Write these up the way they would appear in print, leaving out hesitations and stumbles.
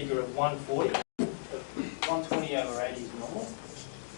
figure of 140. 120 over 80 is normal.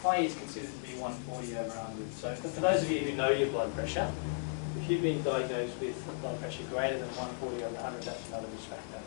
High is considered to be 140 over 100. So for those of you who know your blood pressure, if you've been diagnosed with blood pressure greater than 140 over 100, that's another risk factor.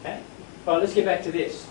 Okay? Right, let's get back to this.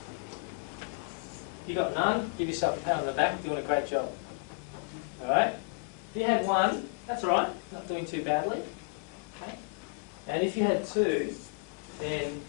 If you got none, give yourself a pat on the back, doing a great job. Alright? If you had one, that's alright, not doing too badly. Okay? And if you had two, then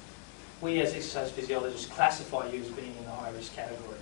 we as exercise physiologists classify you as being in the high risk category.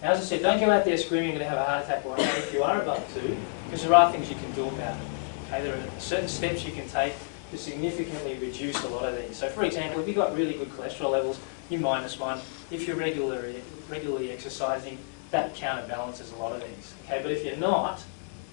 Now, as I said, don't go out there screaming you're going to have a heart attack or anything if you are above 2, because there are things you can do about it. Okay? There are certain steps you can take to significantly reduce a lot of these. So, for example, if you've got really good cholesterol levels, you're -1. If you're regularly exercising, that counterbalances a lot of these. Okay? But if you're not,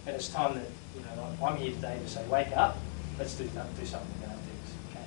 and it's time that, I'm here today to say, wake up, let's do something about this. Okay?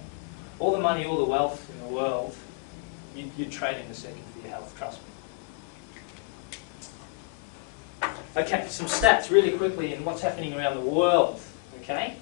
All the money, all the wealth in the world, you'd trade in a second for your health, trust me. Okay, some stats really quickly in what's happening around the world. Okay,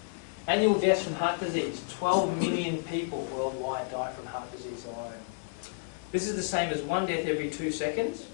annual deaths from heart disease. 12 million people worldwide die from heart disease alone. This is the same as 1 death every 2 seconds,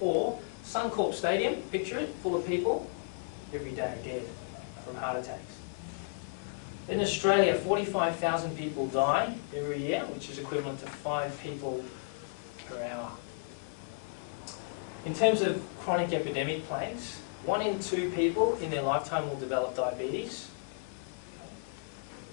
or Suncorp Stadium, picture it, full of people, every day dead from heart attacks. In Australia, 45,000 people die every year, which is equivalent to 5 people per hour. In terms of chronic epidemic plagues, 1 in 2 people in their lifetime will develop diabetes.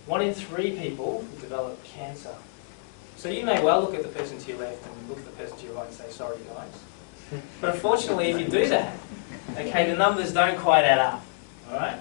1 in 3 people will develop cancer. So you may well look at the person to your left and look at the person to your right and say, sorry guys. But unfortunately, if you do that, okay, the numbers don't quite add up. Alright?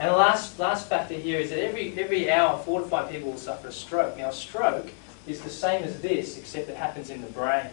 And the last factor here is that every hour, 4 to 5 people will suffer a stroke. Now a stroke is the same as this, except it happens in the brain.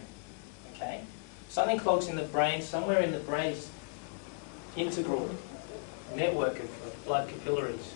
Okay? Something clogs in the brain, somewhere in the brain's integral network of blood capillaries.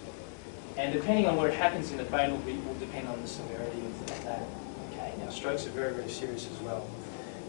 And depending on where it happens in the brain will depend on the severity of that. Okay? Now strokes are very, very serious as well.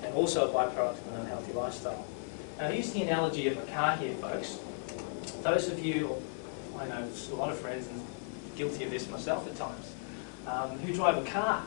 And also a byproduct of an unhealthy lifestyle. Now I use the analogy of a car here, folks. Those of you, I know there's a lot of friends, and guilty of this myself at times, who drive a car.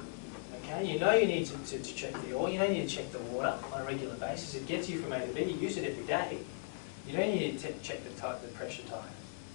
Okay, you know you need to check the oil, you know you need to check the water on a regular basis. It gets you from A to B, you use it every day. You don't need to check the pressure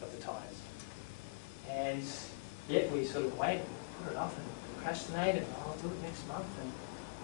of the tyres. And yet we sort of wait, put it off and procrastinate and I'll do it next month and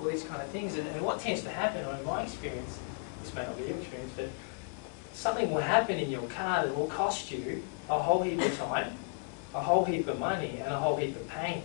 all these kind of things. And what tends to happen, or in my experience, this may not be your experience, but something will happen in your car that will cost you a whole heap of time, a whole heap of money and a whole heap of pain.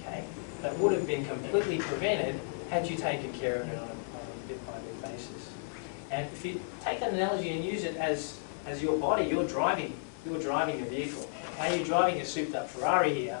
Okay? That would have been completely prevented had you taken care of it on a bit-by-bit basis. And if you take that analogy and use it as your body, you're driving a vehicle. Okay? You're driving a souped-up Ferrari here,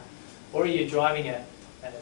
or are you driving an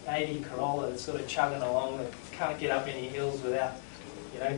80 Corolla that's sort of chugging along that can't get up any hills without,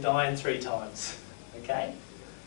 dying 3 times. Okay?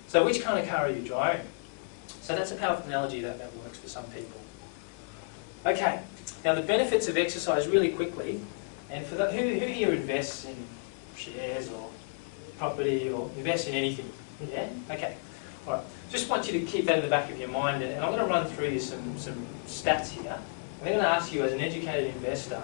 So which kind of car are you driving? So that's a powerful analogy that works for some people. Okay. Now the benefits of exercise really quickly, and for who here invests in shares or property or invests in anything? Yeah? Okay. All right. Just want you to keep that in the back of your mind, and I'm going to run through you some stats here. I'm going to ask you as an educated investor,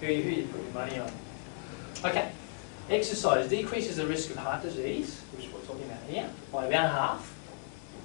who you put your money on. Okay. Exercise decreases the risk of heart disease, which we're talking about here, by about half.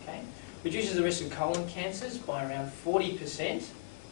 Okay. Reduces the risk of colon cancers by around 40%.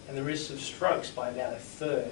And the risk of strokes by about 1/3.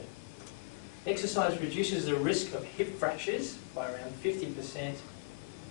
Exercise reduces the risk of hip fractures by around 50%,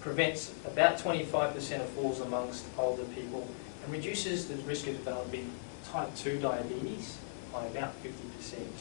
prevents about 25% of falls amongst older people, and reduces the risk of developing type 2 diabetes by about 50%.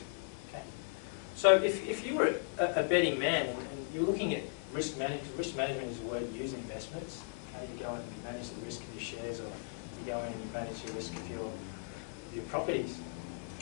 Okay? So if you were a betting man and you're looking at risk management is a word used in investments. Okay? You go and you manage the risk of your shares, or you go in and you manage the risk of your properties.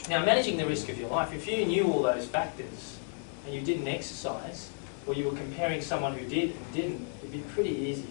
Now, managing the risk of your life, if you knew all those factors and you didn't exercise, or you were comparing someone who did and didn't, it'd be pretty easy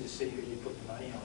to see who you put the money on.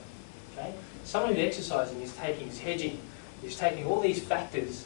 Okay? Someone who's exercising is hedging, is taking all these factors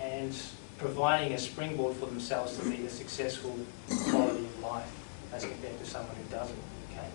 and providing a springboard for themselves to lead a successful quality of life as compared to someone who doesn't. Okay?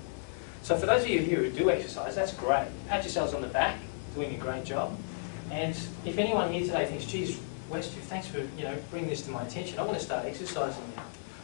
So for those of you here who do exercise, that's great. Pat yourselves on the back, doing a great job. And if anyone here today thinks, geez, West, thanks for bringing this to my attention. I'm going to start exercising now.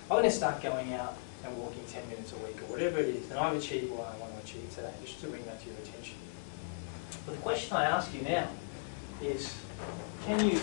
I'm going to start going out and walking 10 minutes a week or whatever it is, and I've achieved what I want to achieve today, just to bring that to your attention. But the question I ask you now is, can you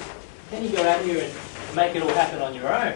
go out here and make it all happen on your own?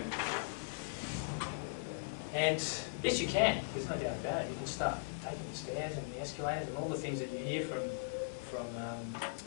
And yes, you can. There's no doubt about it. You can start taking the stairs and the escalators and all the things that you hear from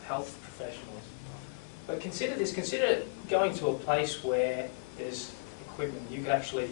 health professionals. But consider this. Consider going to a place where there's equipment you could actually,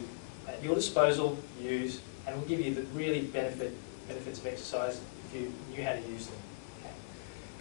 at your disposal, use, and will give you the really benefits of exercise if you knew how to use them. Okay.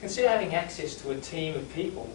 Consider having access to a team of people,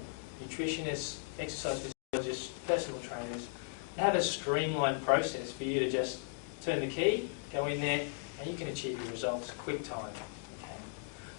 nutritionists, exercise physiologists, personal trainers, and have a streamlined process for you to just turn the key, go in there, and you can achieve your results quick time. Okay.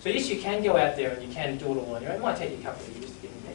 So yes, you can go out there and you can do it all on your own. It might take you a couple of years to get in there.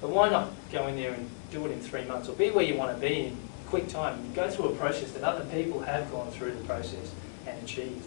But why not go in there and do it in 3 months, or be where you want to be in quick time? You go through a process that other people have gone through the process and achieved.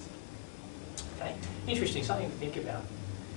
Okay, interesting, something to think about.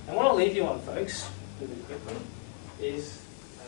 And what I'll leave you on, folks, really quickly, is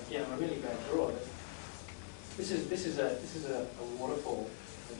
again, I'm a really bad drawer. This is a waterfall.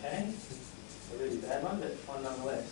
Okay, a really bad one, but one nonetheless.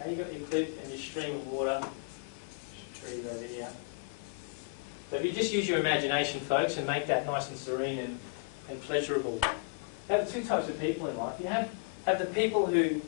Okay, you've got your clip and your stream of water. Trees over here. So if you just use your imagination, folks, and make that nice and serene and pleasurable. You have two types of people in life. You have the people who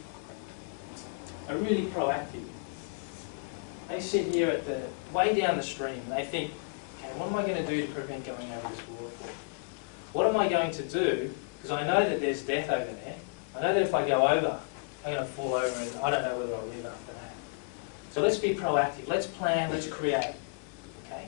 are really proactive. They sit here at the way down the stream and they think, okay, what am I going to do to prevent going over this waterfall? What am I going to do? Because I know that there's death over there. I know that if I go over, I'm going to fall over and I don't know whether I'll live after that. So let's be proactive. Let's plan. Let's create. Okay?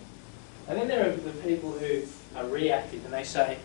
And then there are the people who are reactive and they say,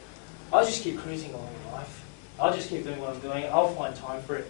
I'll just keep cruising along in life. I'll just keep doing what I'm doing. I'll find time for it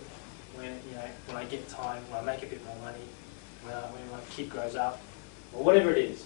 when I get time, when I make a bit more money, when my kid grows up, or whatever it is.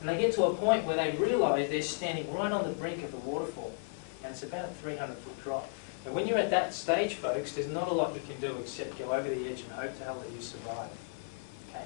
And they get to a point where they realise they're standing right on the brink of the waterfall, and it's about a 300-foot drop. And when you're at that stage, folks, there's not a lot you can do except go over the edge and hope to hell that you survive. Okay?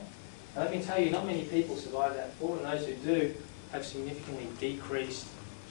And let me tell you, not many people survive that fall, and those who do have significantly decreased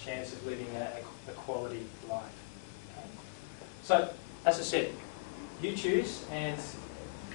chance of living a quality life. Okay? So, as I said, you choose, and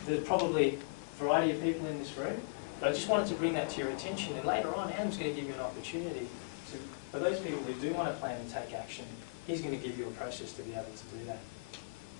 there's probably a variety of people in this room, but I just wanted to bring that to your attention, and later on Adam's going to give you an opportunity to, for those people who do want to plan and take action, he's going to give you a process to be able to do that.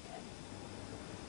Okay.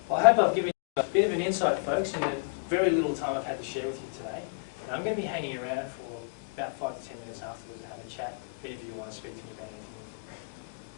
Well, I hope I've given you a bit of an insight, folks, in the very little time I've had to share with you today. And I'm going to be hanging around for about 5 to 10 minutes afterwards to have a chat if any of you want to speak to me about anything.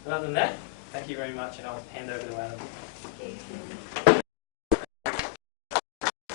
But other than that, thank you very much, and I'll hand over to Adam.